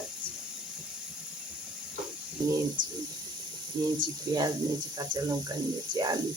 আচ্ছা, নিয়েছি নিয়েছি পেঁয়াজ, নিয়েছি কাঁচা লঙ্কা, নিয়েছি আলু,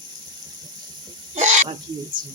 মাখিয়েছি।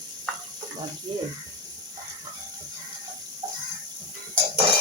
মাখিয়ে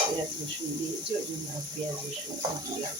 পেঁয়াজ রসুন দিয়েছি, ওই জন্য পেঁয়াজ রসুন দিলাম।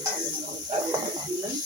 এখানে লঙ্কা দিলাম,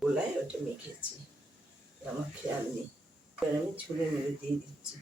গোলায় ওটা মেখেছি, আমার খেয়াল নেই। এবার আমি ছুলে মেরে দিয়ে দিচ্ছি।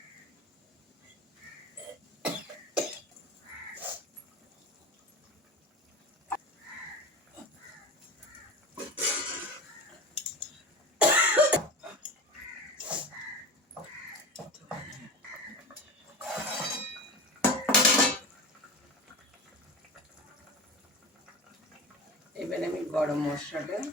এবার আমি গরম মশলাটা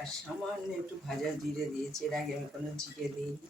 আর সামান্য একটু ভাজা জিরে দিয়েছি। এর আগে আমি কোনো জিরে দিইনি।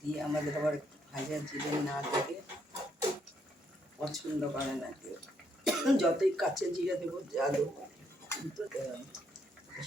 দিয়ে আমাদের আবার ভাজা জিরে না দিলে পছন্দ করে না কেউ। যতই কাঁচা জিরে দেবো, যা দেবো, কিন্তু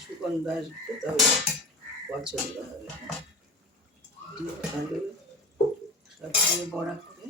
সুগন্ধ আসবে, তবে পছন্দ হবে। দিয়ে আলু সবসময় বড়া করে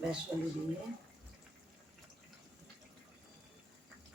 বেসন দিয়ে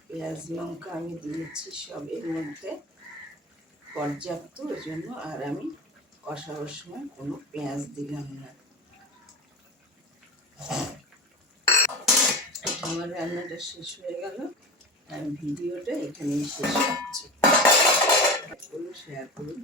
পেঁয়াজ লঙ্কা আমি দিয়েছি সব এর মধ্যে পর্যাপ্ত, ওই জন্য আর আমি কষানোর সময় কোনো পেঁয়াজ দিলাম না। আমার রান্নাটা শেষ হয়ে গেল। আমি ভিডিওটা এখানেই শেষ করছি। করুন, শেয়ার করুন,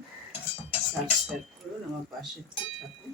সাবস্ক্রাইব করুন, আমার পাশে থাকুন।